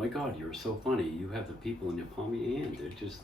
my God, you're so funny. You have the people in your palm of your hand. They're just,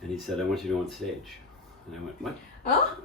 and he said, I want you to go on stage. And I went, what? Oh.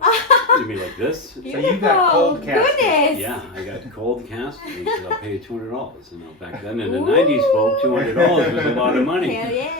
You mean like this? So you got cold casket. Goodness. Yeah, I got cold cast. And he said, I'll pay you $200. You know, back then in the 90s, folk, $200 was a lot of money. Hell yeah.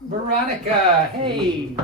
Veronica, hey!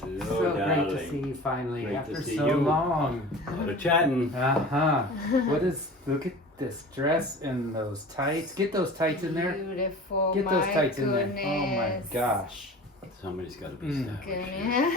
Hello, So great to darling. see you finally Great after to see so you. long. A lot of chatting. What is? Look at this dress and those tights. Get those tights in there. Beautiful. Get those my tights goodness. in there. Oh my gosh. Somebody's got to be established. Goodness.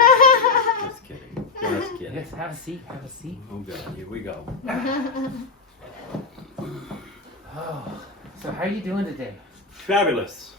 Just kidding. Just kidding. Yes, have a seat. Have a seat. Oh, God. Here we go. Oh, so how are you doing today? Fabulous.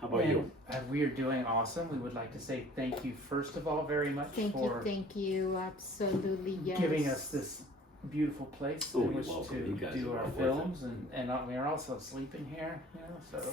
How about you? We are doing awesome. We would like to say thank you first of all very much for Thank you, absolutely, yes. giving us this beautiful place Oh, in you're which welcome. to You guys do are our all worth films, and we're also sleeping here, you know, so.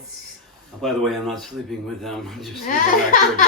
Oh, by the way, I'm not sleeping with them. Just for the record.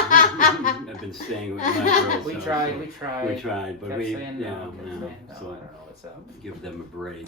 I've been staying with my girls. We so- tried, so we tried. We tried, but Kept we, saying yeah, no, kept yeah. saying no, I So don't know what's up. give them a break.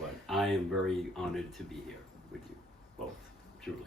But I am very honored to be here with you both, truly.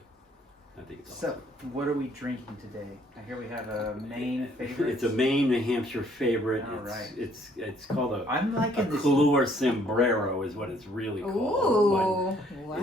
I think it's So, awesome. what are we drinking today? I hear we have a Maine favorite. It's a Maine, New Hampshire favorite. All right. It's called a I'm liking this. Couleur Sombrero is what it's really called. Ooh, But what?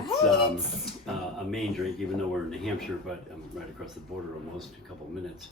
it's a Maine drink, even though we're in New Hampshire, but I'm right across the border almost, a couple minutes.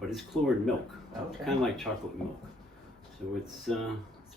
But it's colored milk, Okay. kind of like chocolate milk. So it's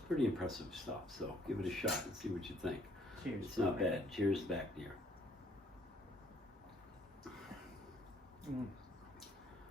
pretty impressive stuff. So give it a shot and see what you think. Cheers. It's not bad. Cheers back there.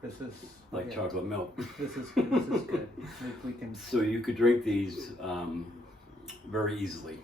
This is Like yeah, chocolate milk. This is good. This is good. We can. So you could drink these very easily,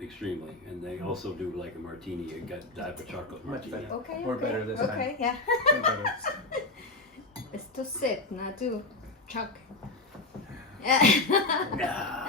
extremely, and they also do like a martini. You got type of chocolate Much martini. better. Okay, Or okay. better this time. Okay, yeah. Or better. It's to sip, not to chug. Nah,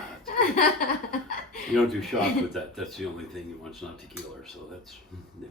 you don't do shots with that. That's the only thing you want. It's not tequila, so that's yeah.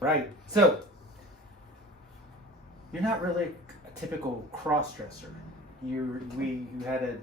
Right. So, you're not really a typical cross-dresser. You had a,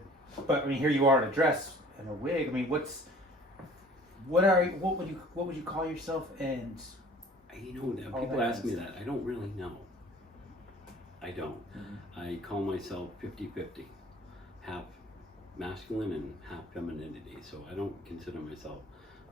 but I mean, here you are in a dress and a wig. I mean, what would you call yourself? And You know, All people that ask me kind of that. I don't really know. I don't. I call myself 50-50, half masculine and half femininity. So I don't consider myself,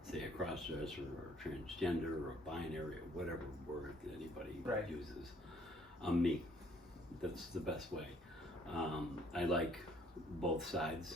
say, a cross-dresser or transgender or binary or whatever word that anybody Right. uses. I'm me. That's the best way. I like both sides.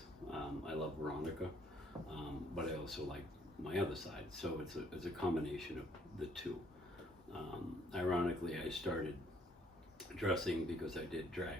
I love Veronica, but I also like my other side. So it's a combination of the two. Ironically, I started dressing because I did drag.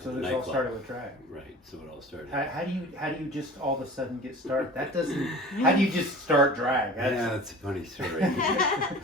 so at a this all nightclub. started with drag. Right, so it all started. How do you just all of a sudden get started? That doesn't. How do you just start drag? Yeah, that's a funny story.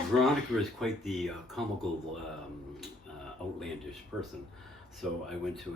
Veronica is quite the comical, outlandish person. So I went to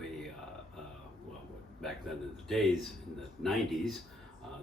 well, back then in the days, in the 90s,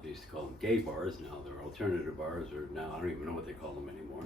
they used to call them gay bars. Now they're alternative bars, or now I don't even know what they call them anymore.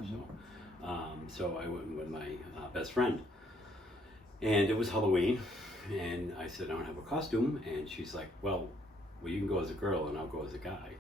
So I went with my best friend. And it was Halloween, and I said, I don't have a costume. And she's like, well, you can go as a girl and I'll go as a guy.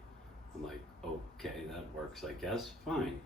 I'm like, okay, that works, I guess, fine.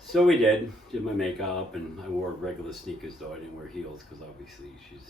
So we did my makeup, and I wore regular sneakers, though I didn't wear heels, because obviously she was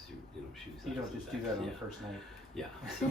You don't just do that on the first night. Yeah, so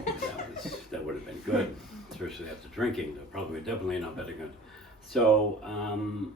that would have been good, especially after drinking. Probably definitely not better good. So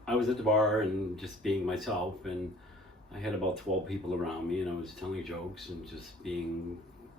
I was at the bar and just being myself, and I had about 12 people around me, and I was telling jokes and just being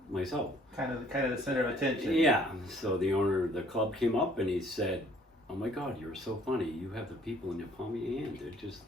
myself. Kind of the center of attention. Yeah. So the owner of the club came up and he said, "Oh my God, you're so funny. You have the people in your palm of your hand. They're just."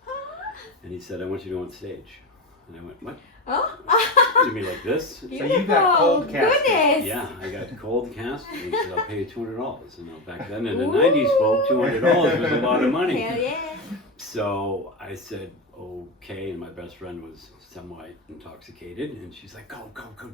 And he said, "I want you to go on stage." And I went, what? Oh, You mean like this? So you got cold casket. Goodness. Yeah, I got cold cast. He said, I'll pay you $200. You know, back then in the 90s, folk, $200 was a lot of money. Hell yeah. So I said, okay, and my best friend was somewhat intoxicated, and she's like, go,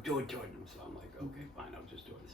do it. And so I'm like, okay, fine, I'll just do it.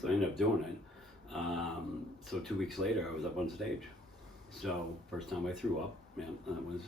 So I ended up doing it. So 2 weeks later, I was up on stage. So first time I threw up, yeah, that was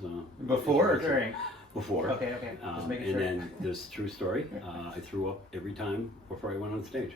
Before or during? Before. Okay. Just making and sure. then this true story, I threw up every time before I went on stage.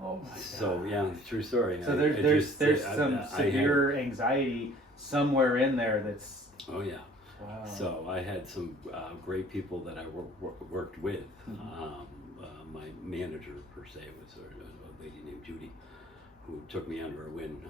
Oh my God. So yeah, true story. So I there's just- some I had- severe anxiety somewhere in there that's. Oh yeah. Wow. So I had some great people that I worked with. My manager per se was a lady named Judy, who took me under her wing.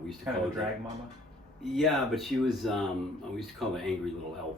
We used to Kind call of a her drag mama. Yeah, but she was. We used to call her angry little elf.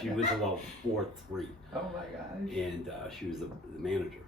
She was about 4'3", Oh my gosh. and she was the manager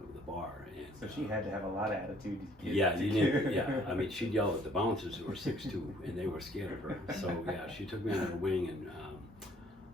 of the bar. And, So she had to have a lot of attitude. To get, Yeah, to you get- didn't. Yeah, I mean, she'd yell at the bouncers who were 6'2", and they were scared of her. So yeah, she took me under her wing, and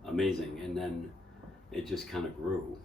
amazing. And then it just kind of grew.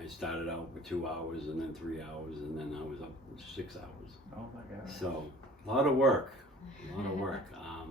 I started out with 2 hours, and then 3 hours, and then I was up to 6 hours. Oh my gosh. So a lot of work.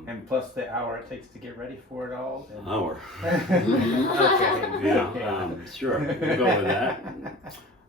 And plus the hour it takes to get ready for it all. And... Hour. Okay. Yeah, sure. We'll go with that.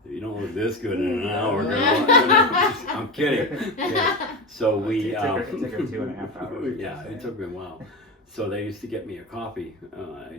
You don't look this good in an hour, girl. I'm kidding. Yeah. So we. It took her 2.5 hours. Yeah, it took me a while. So they used to get me a coffee.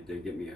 They get me a.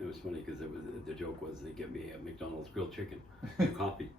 It was funny because the joke was they get me a McDonald's grilled chicken and coffee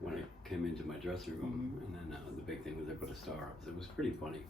when I came into my dressing room, and then the big thing was they put a star up. So it was pretty funny,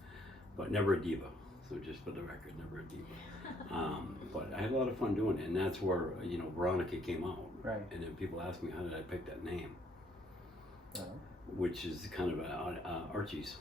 but never a diva. So just for the record, never a diva. But I had a lot of fun doing it, and that's where Veronica came out. Right. And then people ask me how did I pick that name, Oh. which is kind of Archie's.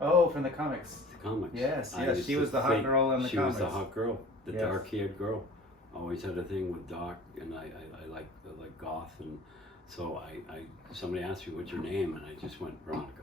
Oh, from the comics. The comics. Yes, I yes, used she to was the hot think girl in the she comics. was the hot girl, the Yes. dark-haired girl. Always had a thing with dark, and I like goth, and so I somebody asked me what's your name, and I just went Veronica,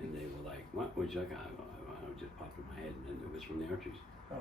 and they were like, what would you like? I just popped in my head, and it was from the Archies. Oh.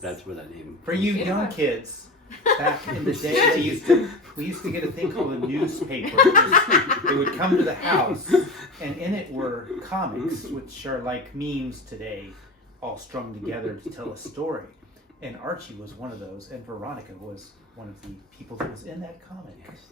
That's where that name. For you Yeah. young kids, back in the day, we used to get a thing called a newspaper. It would come to the house, and in it were comics, which are like memes today, all strung together to tell a story. And Archie was one of those, and Veronica was one of the people that was in that comic. Yes.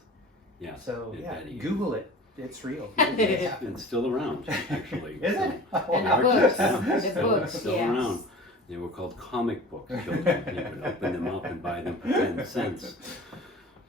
Yes. So it- yeah, that- Google it. It's real. It's still around, actually. Is So- it? Oh, And the wow. books. Yeah, The still, books, still yes. around. They were called comic books. Children, you would open them up and buy them for 10 cents.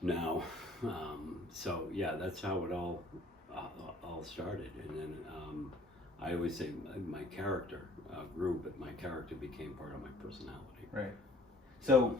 Now, so yeah, that's how it all started. And then I always say my character grew, but my character became part of my personality. Right. So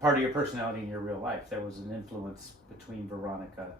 part of your personality in your real life, there was an influence between Veronica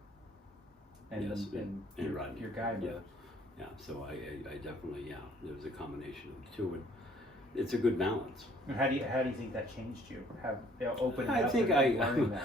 and, Yes, and and your, Rodney. your guy. Yeah, yeah. So I definitely, yeah, there was a combination of the two, and it's a good balance. And how do you think that changed you? Have opening I up think and learning that.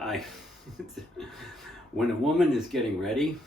I when a woman is getting ready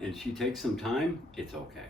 and she takes some time, it's okay.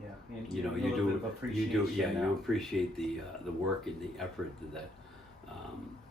Yeah. And You know, a you little bit do, of you appreciation yeah, now. you appreciate the work and the effort that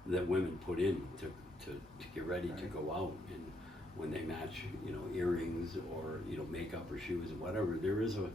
that women put in to get ready to Right. go out, and when they match, earrings or makeup or shoes or whatever, there is a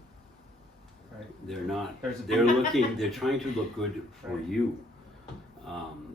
Right. they're not There's a they're looking they're trying to look good for Right. you.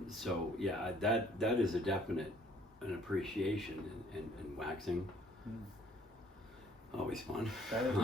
So yeah, that is a definite an appreciation, and waxing. Always fun. That is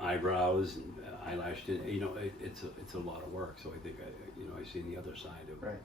Eyebrows and eyelash. It's a lot of work. So I think I see the other side of right.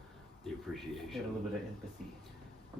the You have a appreciation. little bit of empathy.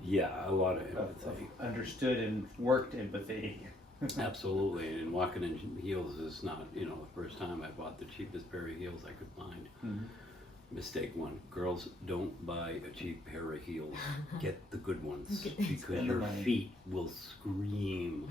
Yeah, a lot of Of empathy. understood and worked empathy. Absolutely. And walking in heels is not the first time I bought the cheapest pair of heels I could find. Mhm. Mistake one. Girls, don't buy a cheap pair of heels. Get the good ones, because Spend the your money. feet will scream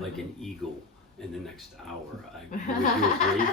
like an eagle in the next hour. Would you agree?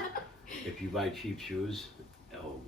If you buy cheap shoes, oh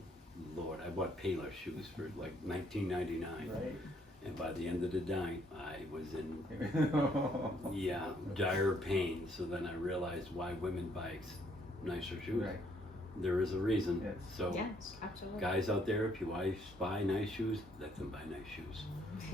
Lord, I bought Paylor shoes for like $19.99, Right. and by the end of the night, I was in dire pain. So then I realized why women buy nicer shoes. Right. there is a reason. Yes. So Yes, absolutely. guys out there, if you buy nice shoes, let them buy nice shoes.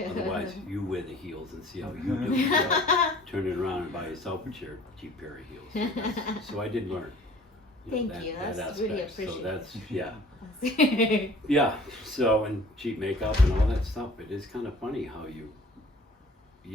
Otherwise, you wear the heels and see how you do. Turn it around and buy yourself a cheap pair of heels. So I did learn. Thank you. That's really aspect. So appreciated. that's yeah. So and cheap makeup and all that stuff. It is kind of funny how you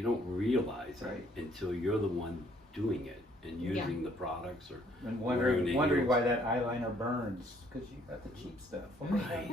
don't realize Right. it until you're the one doing it and using the products or And wearing the wondering heels. why that eyeliner burns, because you got the cheap stuff. Right.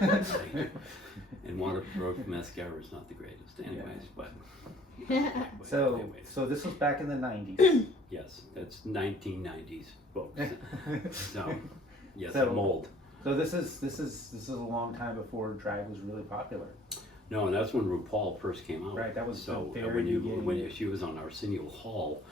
Right. And waterproof mascara is not the greatest, anyways. But So anyways. so this was back in the 90s. Yes, that's 1990s, folks. So yes, So- I'm old. So this is a long time before drag was really popular. No, and that's when RuPaul first came out. Right, that was so the very when beginning. she was on Arsenio Hall,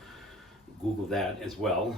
Google that as well.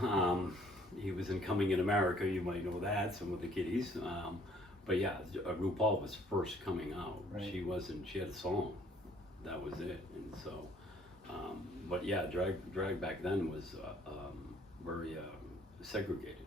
He was in Coming in America, you might know that, some of the kiddies. But yeah, RuPaul was first coming out. Right. She had a song, that was it. And so, but yeah, drag back then was very segregated.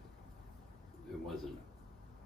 It wasn't,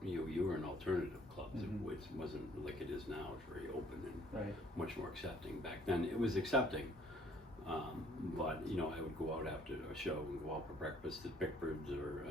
you were in alternative clubs, Mhm. it wasn't like it is now. It's very open and Right. much more accepting. Back then it was accepting, but I would go out after a show and go out for breakfast at Pickford's or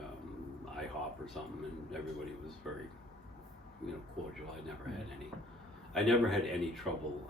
IHOP or something, and everybody was very cordial. I never had any trouble,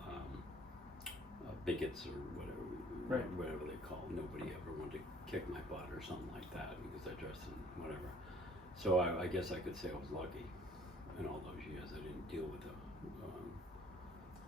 bigots or whatever, Right. whatever they call it. Nobody ever wanted to kick my butt or something like that because I dressed in whatever. So I guess I could say I was lucky in all those years. I didn't deal with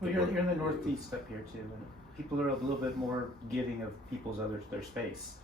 Well, you're in the Northeast up here too, and people are a little bit more giving of their space.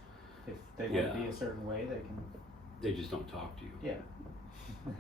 If they want to be Yeah. a certain way, they can. They just don't talk to you. Yeah.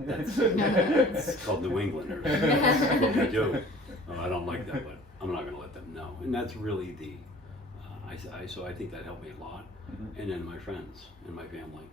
It's called New Englanders. That's what we do. Oh, I don't like that, but I'm not going to let them know. And that's really the. So I think that helped me a lot. Mhm. And then my friends and my family.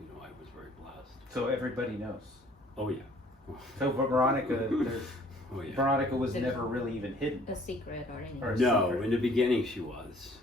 I was very blessed. So everybody knows. Oh yeah. So for Veronica, Oh yeah. Veronica was never really even hidden. A secret or anything. Or- No, secret. in the beginning she was.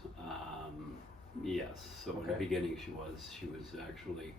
Yes. So in the Okay. beginning she was. She was actually.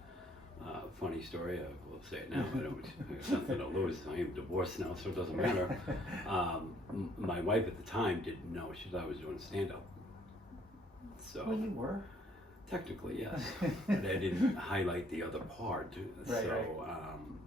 Funny story. I will say it now. I have nothing to lose. I am divorced now, so it doesn't matter. My wife at the time didn't know. She thought I was doing stand-up. So Well, you were. technically, yes, but I didn't highlight the other part. Right, So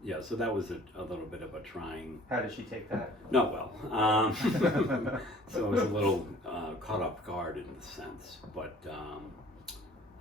right. so that was a little bit of a trying. How did she take that? Not well. So it was a little caught off guard in the sense, but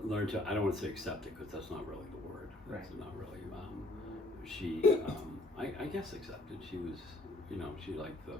learned to. I don't want to say accept it because that's not really the word. Right. It's not really. She, I guess accepted. She was, she liked the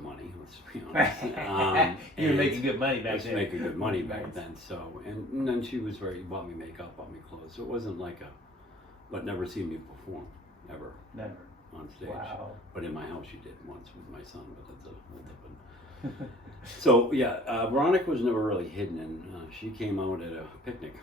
money. Let's be honest. You were and making good money I back was then. making good money back Right. then. So and then she was bought me makeup, bought me clothes. So it wasn't like but never seen me perform ever Never. on stage. Wow. But in my house she did once with my son, but that's a whole different. So yeah, Veronica was never really hidden, and she came out at a picnic.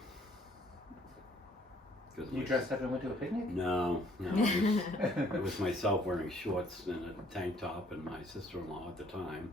You dressed up and went to a picnic? No, it was myself wearing shorts and a tank top, and my sister-in-law at the time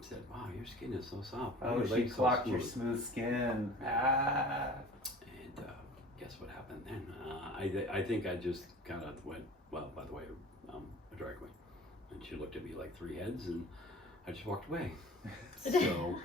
said, "Wow, your skin is so soft. Oh, your she legs so clocked your smooth." smooth skin. Ah. And guess what happened then? I think I just kind of went, well, by the way, a drag queen. And she looked at me like three heads, and I just walked away. So,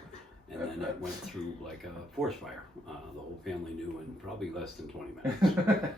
and then it went through like a forest fire. The whole family knew in probably less than 20 minutes.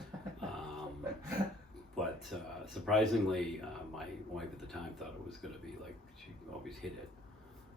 But surprisingly, my wife at the time thought it was going to be like, she always hid it.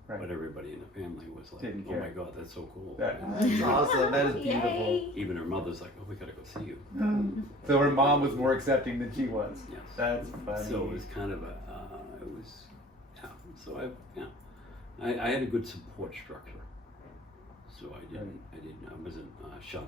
Right. But everybody in the family was like, Didn't "Oh care. my God, that's so cool." That's And awesome. That is beautiful. Yay. even her mother's like, "Oh, we gotta go see you." So her mom was more accepting than she was. Yes. That's funny. So it was kind of So I had a good support structure. So I wasn't shunned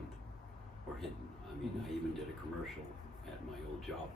or hidden. I mean, I even did a commercial at my old job.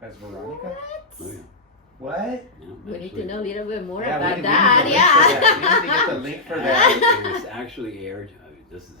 As Veronica? Oh yeah. What? Yeah, We need to actually- know a little bit more Yeah, about we that. need Yeah. to get the link for that. It was actually aired. This is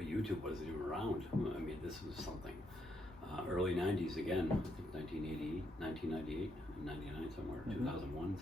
YouTube wasn't even around. I mean, this was something early '90s again. I think 1980, 1998, 99 somewhere, 2001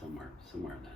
somewhere in that.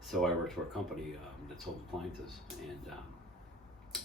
So I worked for a company that sold appliances, and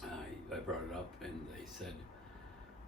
I brought it up, and they said,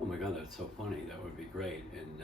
Oh my God, that's so funny. That would be great. And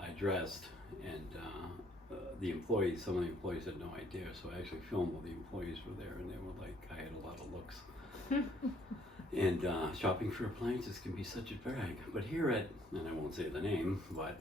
I dressed, and the employees, some of the employees had no idea. So I actually filmed while the employees were there, and they were like, I had a lot of looks. And shopping for appliances can be such a drag. But here at, and I won't say the name, but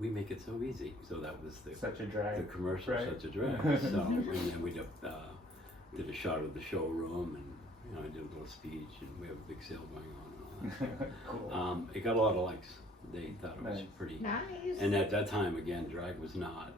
we make it so easy. So that was the Such a drag. the commercial, right? such a drag. So and then we did a shot of the showroom, and I did a little speech, and we have a big sale going on and all that. Cool. It got a lot of likes. They thought it was Nice. pretty. Nice. And at that time, again, drag was not.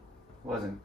Wasn't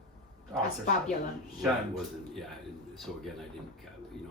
As popular. It Shunned. wasn't. Yeah. And so again, I didn't.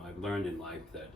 I've learned in life that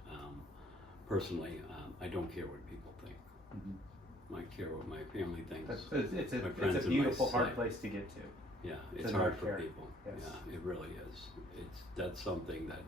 personally, I don't care what people think. Mhm. I care what my family thinks. It's My friends a and beautiful, my hard side. place to get to. Yeah, To it's not hard for care. people. Yes. Yeah, it really is. That's something that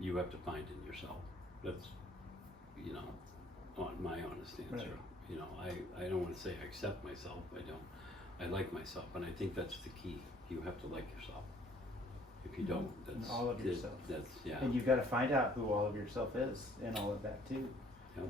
you have to find in yourself. That's on my honest answer. Right. I don't want to say I accept myself. I don't. I like myself, and I think that's the key. You have to like yourself. If you don't, that's all of yourself. That's And you've got to find out who all of yourself is and all of that too. Yep,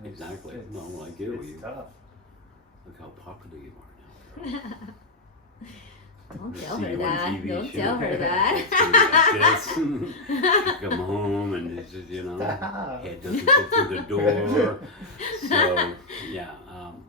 It's- exactly. it's- No, I do. It's tough. Look how popular you are now, girl. Don't I tell see her you on that. TV Don't show. tell her It's that. like this. Come home and it's just, Stop. head doesn't get through the door. So yeah,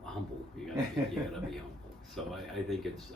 humble. You gotta be humble. So I think it's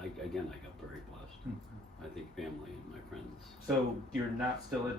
I again I got very blessed. Mhm. I think family and my friends. So you're not still a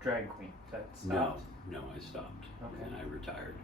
drag queen? That's No, I stopped. Okay. And I retired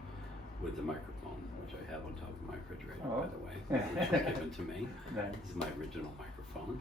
with the microphone, which I have on top of my refrigerator, Oh. by the way, which was given to me. Nice. This is my original microphone.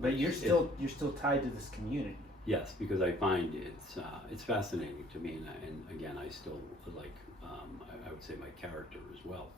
But you're still tied to this community. Yes, because I find it's fascinating to me, and again, I still like I would say my character as well.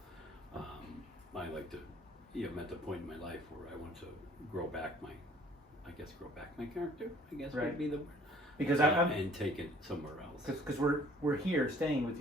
I like to, I'm at the point in my life where I want to grow back my character. I guess Right. would be the word. Because I'm and take it somewhere else. because we're here staying with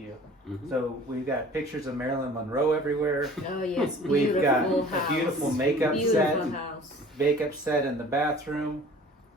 you. Mhm. So we've got pictures of Marilyn Monroe everywhere. Oh yes, We've beautiful got house. a beautiful makeup Beautiful set. house. Makeup set in the bathroom.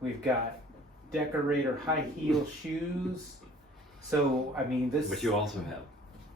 We've got decorator high heel shoes. So I mean this. But you also have.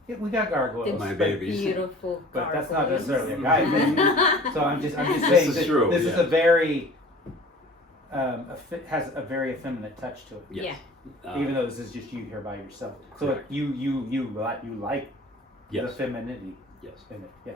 Yeah, we got gargoyles. My but- babies. Beautiful But that's not gargoyles. necessarily a guy thing. So I'm just This saying is that true, this is yeah. a very has a very effeminate touch to it. Yes. Even though this is just you here by yourself. So Correct. you like the yes, femininity yes. in it. Yes.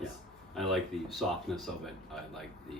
Yeah. I like the softness of it. I like the.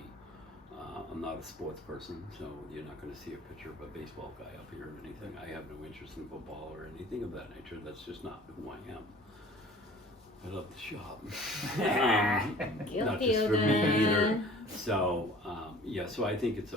I'm not a sports person, so you're not going to see a picture of a baseball guy up here or anything. I have no interest in football or anything of that nature. That's just not who I am. I love to shop. Not Guilty just of for me that. either. So yeah, so I think it's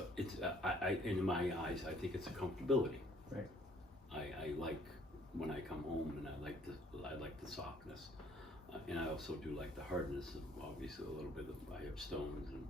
I in my eyes I think it's a comfortability. Right. I like when I come home, and I like the softness, and I also do like the hardness. And obviously a little bit of I have stones and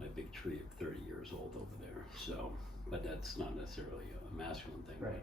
my big tree of 30 years old over there. So, but that's not necessarily a masculine thing. Right.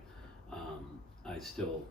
But, I still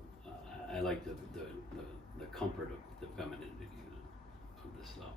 I like the comfort of the femininity of this stuff,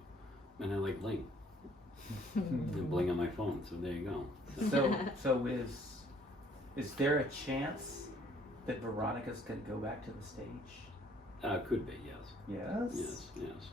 and I like bling. And bling on my phone. So there you go. So is there a chance that Veronica's gonna go back to the stage? Could be, yes. Yes. Yes.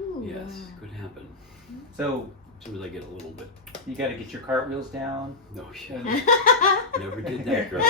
Ooh. Yes, could happen. So As soon as I get a little bit. you got to get your cartwheels down. No shit. And Never did that, girl.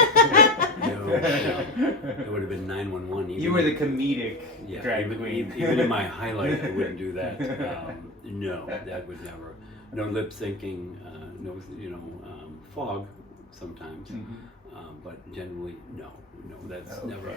No. It would have been 911. you were the comedic yeah, drag even, queen. even in my highlight, I wouldn't do that. No, that would never. No lip syncing. No, fog sometimes. Mhm. But generally, no. That's Okay. never.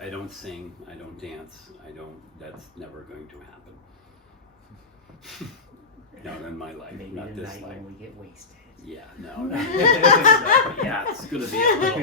I don't sing. I don't dance. That's never going to happen. Not in my life. Maybe not this tonight life. when we get wasted. Yeah, no. Yeah, it's gonna be a little.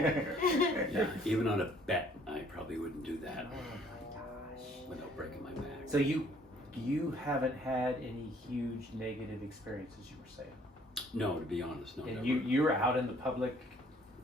Yeah, even on a bet, I probably wouldn't do that Oh my gosh. without breaking my back. So you haven't had any huge negative experiences, you were saying, No, to be honest, no. and Never. you were out in the public,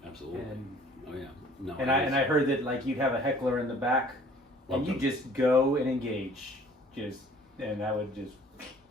Absolutely. and Oh yeah. No. I heard that like you'd have a heckler in the back, Love and you them. just go and engage, and that would just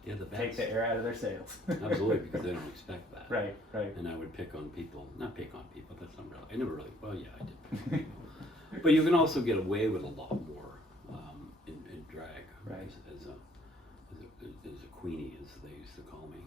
Yeah, the take best. the air out of their sails. Absolutely, because they don't expect that. Right. And I would pick on people. Not pick on people. That's not really. I never really. Well, yeah, I did pick on people. But you can also get away with a lot more in drag. Right. as a queenie, as they used to call me.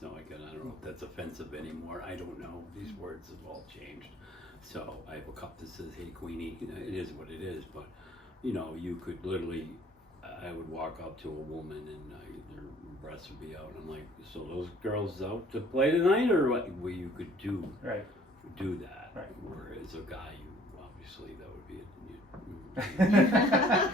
So I don't know if that's offensive anymore. I don't know. These words have all changed. So I have a cup that says, "Hey, Queenie." You know, it is what it is. But you know, you could literally, I would walk up to a woman and their breasts would be out. And I'm like, "So those girls out to play tonight, or what?" Where you could do that. Right. Whereas a guy, you obviously that would be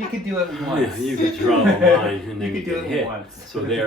You could do it once. Yeah, you could draw the line and then You you could do could it hit. once. So they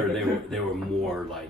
were more like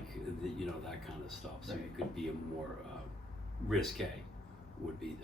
that kind of stuff. So you could be a more risque would be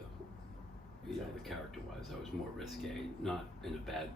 the character wise. I was more risque, not in a bad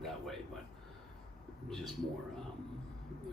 that way, but just more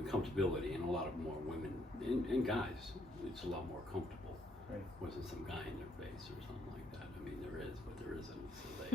comfortability, and a lot of more women and guys. It's a lot more comfortable. Right. Wasn't some guy in their face or something like that. I mean, there is, but there isn't. So they,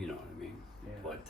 you know what I mean. Yeah. But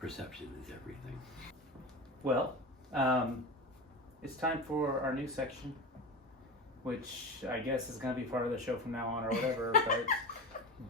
perception is everything. Well, it's time for our new section, which I guess is going to be part of the show from now on or whatever, but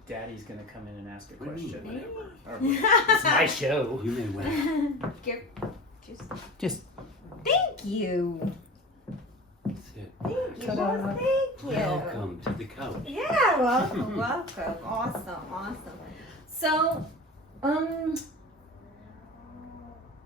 Daddy's going to come in and ask a question. Whatever. It's my show. You may win. Just Thank you. That's it. Thank you. Ta-da. Well, thank you. Welcome to the couch. Yeah, welcome. Awesome. So,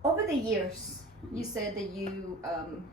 over the years, you said that you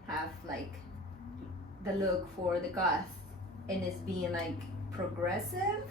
have like the look for the goth, and it's being like progressive,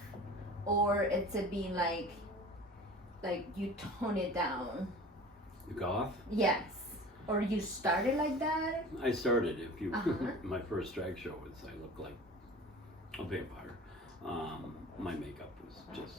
or it's it being like you tone it down. The goth? Yes. Or you started like that? I started. If you, Uh-huh. my first drag show was I looked like a vampire. My makeup was just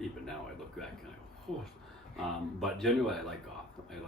even now I look back and I go, oh. But generally I like goth. I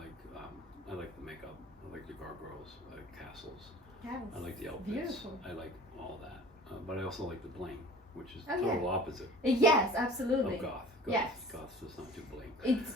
like the makeup. I like the gargoyles. I like castles. Yes. I like the outfits. Beautiful. I like all that. But I also like the bling, which is Oh, total yeah. opposite Yes, absolutely. of goth. Yes. Goth's just not too bling. It's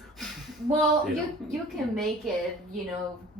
well, They you can make it,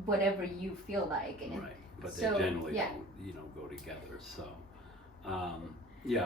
whatever you feel like. And Right, but so, they generally yeah. don't, go together. So,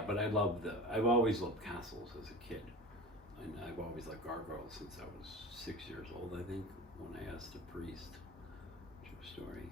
but I've always loved castles as a kid, and I've always liked gargoyles since I was 6 years old. I think when I asked a priest, true story,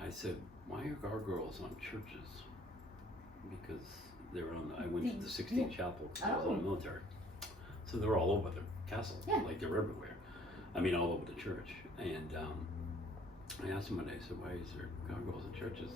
I said, "Why are gargoyles on churches?" Because I went to the 16th chapel because I was in the military, so they're all over the castle, like they're everywhere. I mean, all over the church. And I asked him one day, I said, "Why is there gargoyles in churches?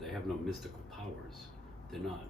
They have no mystical powers. They're not,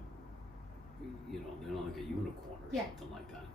they're not like a unicorn or something like that."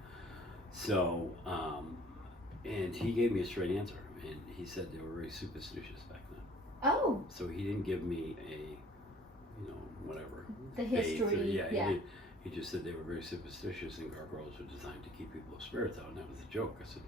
So, and he gave me a straight answer, and he said they were very superstitious back then. Oh. So he didn't give me a, whatever. The faith or- history, He just said they were very superstitious, and gargoyles were designed to keep people's spirits out, and that was a joke. I said,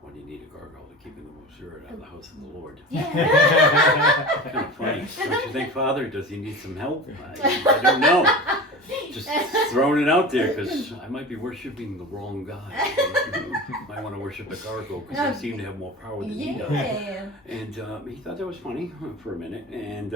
"Why do you need a gargoyle to keep the evil spirit out of the house of the Lord?" Yeah. Kind of funny. Don't you think, Father? Does he need some help? I don't know. Just throwing it out there because I might be worshiping the wrong God. Might want to worship a gargoyle because they seem to have more power than he does. Yeah. And he thought that was funny for a minute, and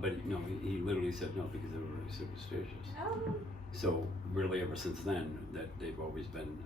but no, he literally said no because they were very superstitious. Oh. So really, ever since then, that they've always been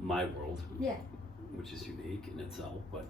my world, which is unique in itself. But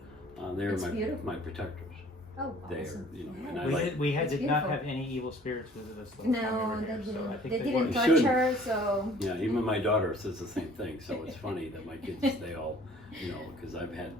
they're It's beautiful. my protectors. Oh, They are, awesome. and I We like. did, we had, It's did not beautiful. have any evil spirits visit us the whole time we No, were they here, didn't. so I think They they didn't were. touch shouldn't. her, so. Yeah, even my daughter says the same thing. So it's funny that my kids, they all, because I've had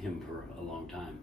him for a long time.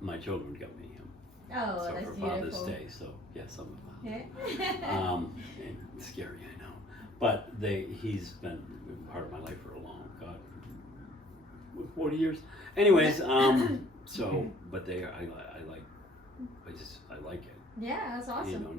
My children got me him. Oh, So that's for beautiful. Father's Day. So yes, I'm a father. Yeah. And it's scary, I know. But he's been part of my life for a long, 40 years. Anyways, so, but I like it. Yeah, that's awesome.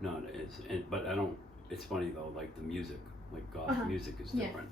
Not as, but I don't, it's funny though, like the music, like goth music is Yeah. different.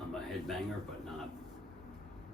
I'm a headbanger, but not,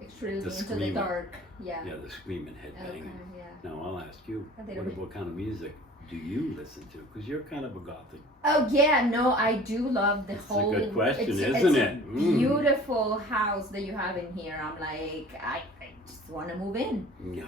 Extremely The into the screaming. dark. Yeah. the screaming headbanging. Okay, yeah. Now I'll ask you, A little bit. what kind of music do you listen to? Because you're kind of a gothic. Oh yeah, no, I do love the That's a whole. good question, it's isn't a it? Mm. Beautiful house that you have in here. I'm like, I just want to move in. No,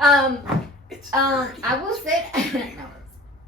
um, it's dirty. I will say no,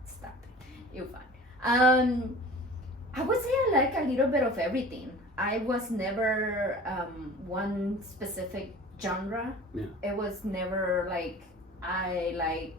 stop it. You're fine. I would say I like a little bit of everything. I was never one specific genre. Yeah. It was never like I like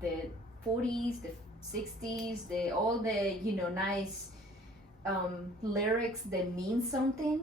the 40s, the 60s, the all the nice lyrics that mean something,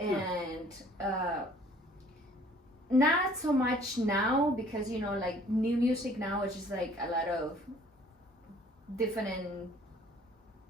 and not so much now because like new music now is just like a lot of different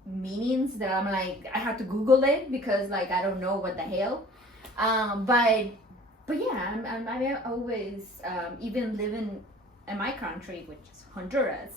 meanings that I'm like I have to Google it because like I don't know what the hell. But yeah, I always even living in my country, which is Honduras.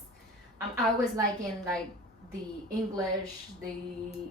I was like in like the English, the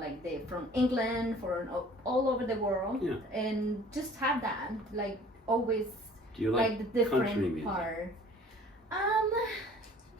like they from England, for all over the world, Yeah. and just have that like always Do you like like the country different music? part.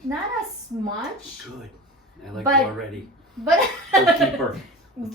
Not as much, Good. I like But- you already. but Oh, keeper.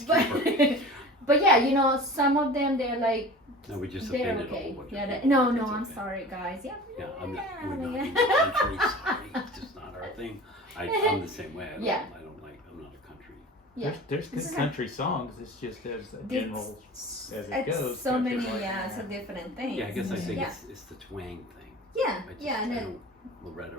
but but yeah, some of them they're like No, we just they're offended a okay. whole bunch Yeah, of that, people. no, It's I'm okay. sorry, guys. Yeah, Yeah, we're not yeah. in the country. Sorry, it's just not our thing. I'm the same way. Yeah. I'm not a country. Yeah. There's This good is country songs. It's just as a general as it It's goes. so country many, like yeah, that. it's a different thing. Yeah, I guess I think Yeah. it's the twang thing. Yeah, I just, yeah, I no, don't, Loretta,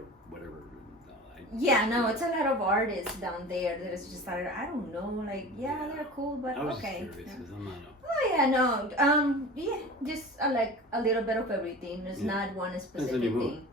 whatever. yeah, no, it's a lot of artists down there that is just like I don't know, like yeah, they're cool, but I was okay. just curious because I'm not a. Oh yeah, no, yeah, just like a little bit of everything. There's Yeah. not one on specific your mood. thing.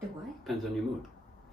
The what? Depends on your mood.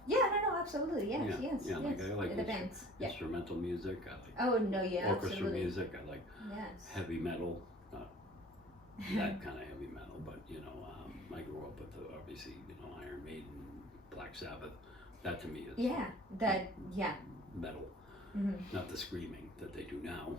Yeah, no, absolutely, yes, Yeah, yes, yeah, yes. like I like it depends. Yeah. Instrumental music. I like Oh no, yeah, orchestra absolutely. music. I like Yes. heavy metal. Not that kind of heavy metal, but I grew up with obviously Iron Maiden, Black Sabbath. That to me is Yeah, that yeah. metal, hmm not the screaming that they do now.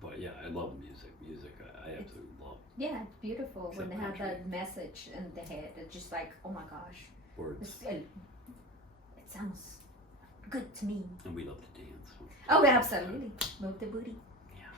But yeah, I love music. Music, I absolutely love. Yeah, it's beautiful when Except they have country. that message in the head. It's just like, oh my gosh, Words, it sounds good to me. and we love to dance. Oh, absolutely. Move the booty.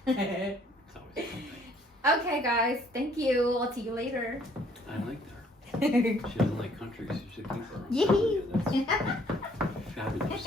It's always a good thing. Okay, guys. Thank you. I'll see you later. I like her. She doesn't like country, so you should keep her. Yee. Yeah, that's fabulous.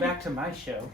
Back to my show.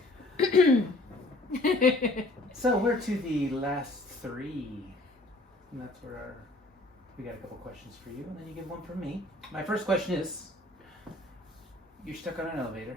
So we're to the last three, and that's where we got a couple questions for you, and then you get one from me. My first question is: you're stuck on an elevator.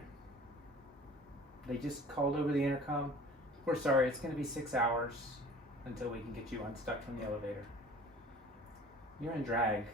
They just called over the intercom. We're sorry, it's going to be 6 hours until we can get you unstuck from the elevator. You're in drag,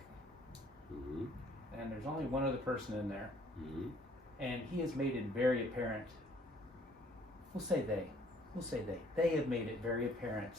Mm-hmm. and there's only one other person in there, Mm-hmm. and he has made it very apparent. We'll say they. They have made it very apparent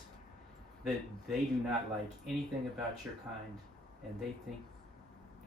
that they do not like anything about your kind, and they think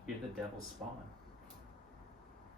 you're the devil's spawn.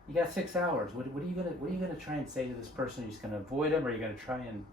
You got 6 hours. What are you gonna try and say to this person? Are you just gonna avoid them, or are you gonna try and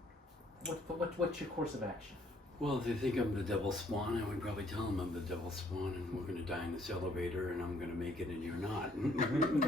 what's your course of action? Well, if they think I'm the devil's spawn, I would probably tell them I'm the devil's spawn and we're going to die in this elevator and I'm going to make it and you're not.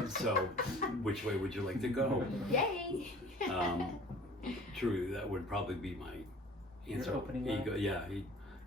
So, which way would you like to go? Yay. True, that would probably be my answer. Your opening He line? go, yeah,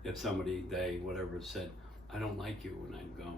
if somebody, they, whatever, said, I don't like you, and I'd go,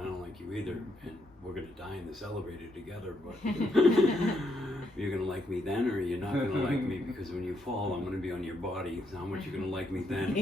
I don't like you either, and we're going to die in this elevator together, but you're going to like me then, or you're not going to like me, because when you fall, I'm going to be on your body, so how much you're going to like me then,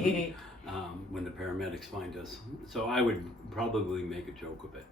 when the paramedics find us. So I would probably make a joke of it,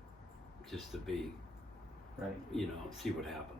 just to be, Right. see what happens.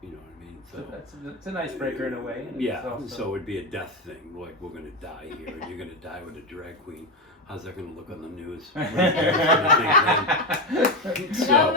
You know what I mean? So That's an icebreaker in a way. And yeah, it's also, so it'd be a death thing, like we're gonna die here, and you're gonna die with a drag queen. How's that gonna look on the news? Love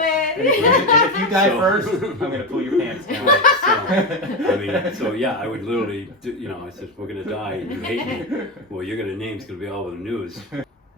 and it. if you die So- first, I'm gonna pull your pants down. I would literally, I said, we're gonna die, and you hate me. Well, your name's gonna be all over the news.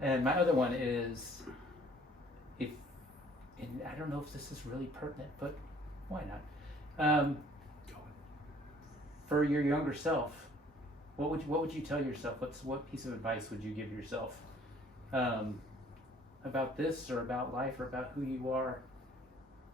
And my other one is, and I don't know if this is really pertinent, but why not? For your younger self, what would you tell yourself? What piece of advice would you give yourself about this, or about life, or about who you are,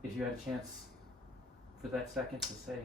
if you had a chance for that second to say,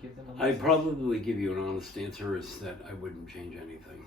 give them a I'd message? probably give you an honest answer is that I wouldn't change anything.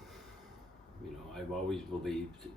I've always believed,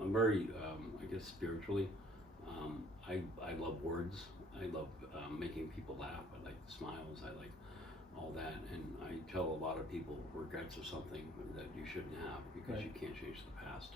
I'm very, I guess spiritually, I love words. I love making people laugh. I like smiles. I like all that, and I tell a lot of people regrets are something that you shouldn't have because Right. you can't change the past.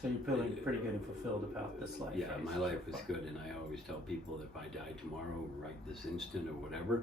So you're feeling pretty good and fulfilled about this life. Yeah, right? my life is good, and I always tell people if I die tomorrow, right this instant or whatever,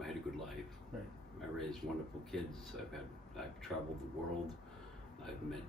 I had a good life. Right. I raised wonderful kids. I've traveled the world. I've met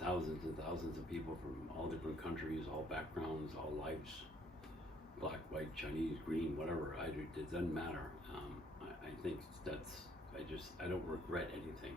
thousands and thousands of people from all different countries, all backgrounds, all lives, black, white, Chinese, green, whatever. It doesn't matter. I think I don't regret anything.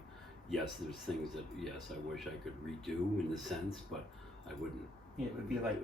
Yes, there's things that, yes, I wish I could redo in the sense, but I wouldn't. Yeah, it would be like,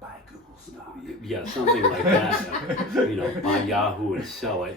buy Google stock. Yeah, something like that. You know, buy Yahoo and sell it.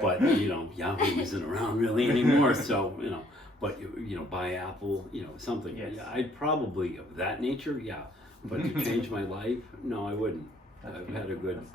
But, you know, Yahoo isn't around really anymore, so, you know, but, you know, buy Apple, you know, something. Yes. Yeah, I'd probably, of that nature, yeah. But to change my life, no, I wouldn't. I've had a good, That's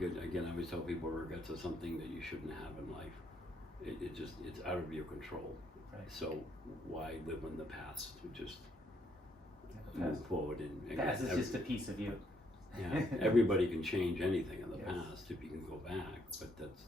nice. again, I always tell people regrets are something that you shouldn't have in life. It's out of your control. Right. So why live in the past? Just Yeah, move forward and Past is just a piece of you. yeah, everybody can change anything in the Yes. past if you can go back, but that's,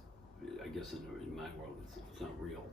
I guess in my world, it's not real.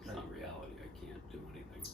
It's Right. not reality. I can't do anything.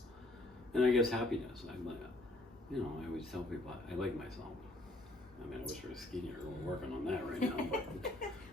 And I guess happiness. You know, I always tell people I like myself. I mean, I wish we were skinnier. We're working on that right now, but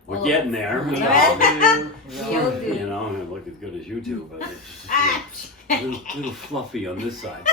we're Well, getting there. We You all know, do. We all do. you know, I look as good as you do, but it's just a little fluffy on this side.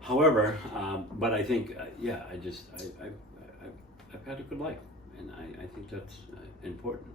However, but I think, yeah, I've had a good life, and I think that's important.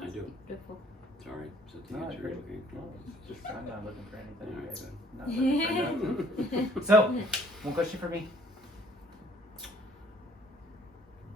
I do. Beautiful. Sorry, is that the No, I answer agree. you're looking for? No, it's just, I'm not looking for anything. All right, guys. good. Not looking for nothing. So, one question for me.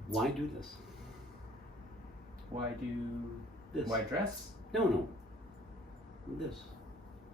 Why do this? Why This. why dress? No. This.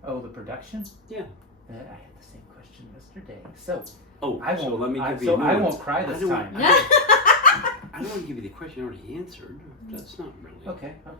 Oh, the production? Yeah. I had the same question yesterday. So, Oh, I so won't, let me I, give you so a new I one. won't cry I this don't- time. I don't want to give you the question I already answered. That's not really, Okay, let's.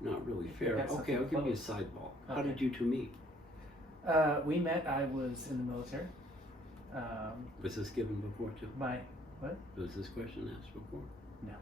not really fair. That's Okay, I'll something give you a close. sideball. How Okay. did you two meet? We met, I was in the military. Was this given before too? Was this question asked before?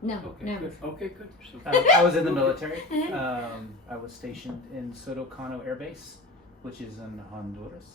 No, Okay, never. good. Okay, good. So, I was in the military. I was stationed in Soto Cano Air Base, which is in Honduras.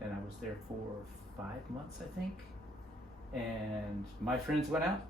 And I was there for 5 months, I think. And my friends went out,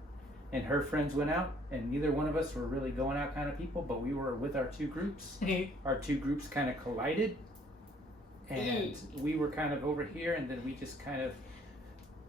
and her friends went out, and neither one of us were really going out kind of people, but we were with our two groups. Our two groups kind of collided, and we were kind of over here, and then we just kind of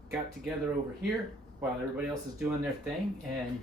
got together over here while everybody else is doing their thing. And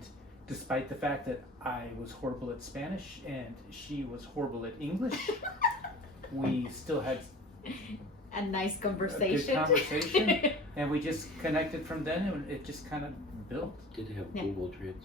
despite the fact that I was horrible at Spanish and she was horrible at English, we still had A nice a conversation. good conversation, and we just connected from then, and it just kind of built. did they have Yeah. Google Trans?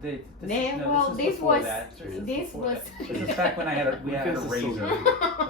This This before was- that. this was- This is back when I had a You guys are so razor, good.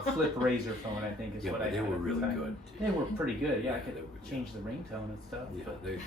a flip razor phone, I think is Yeah, what but I they had were at the really time. good. They were pretty good. Yeah, I Yeah, could they were, change the ringtone and stuff. Yeah,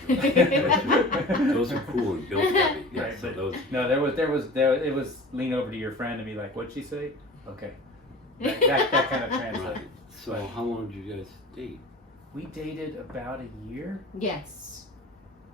but- those are cool and built heavy. Yeah, Right, so but those. no, it was lean over to your friend and be like, "What'd she say?" Okay, that kind of translated. Right. So But- how long did you guys date? We dated about a year. Yes.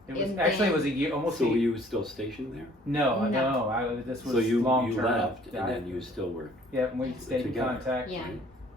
It was And actually then- it was a year, almost. So a, were you still stationed there? no, No. this was So you long term. left and then you still were Yeah, and we stayed in together. contact. Yeah.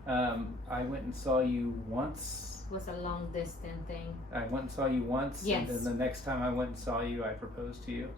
right? I went and saw you once. Was a long distance thing. I went and saw you once, Yes. and then the next time I went and saw you, I proposed to you.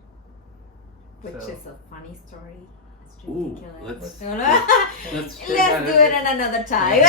Which So- is a funny story. It's Ooh, ridiculous. let's- Let's do it in another time.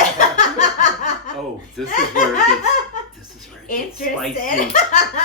Oh, this is where it gets. This is where it gets Interested?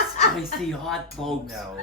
spicy hot, folks. No.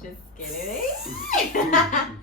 Just kidding.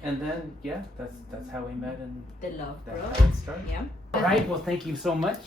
And then yeah, that's how we met, and The love, that's bro. how it started. Yeah. All right. Well, thank you so much.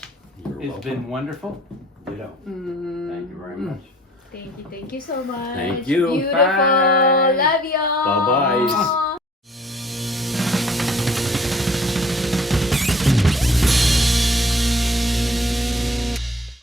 You're It's welcome. been wonderful. Ditto. Thank you very much. Thank you so much. Thank you. Beautiful. Bye. Love y'all. Bye-bye.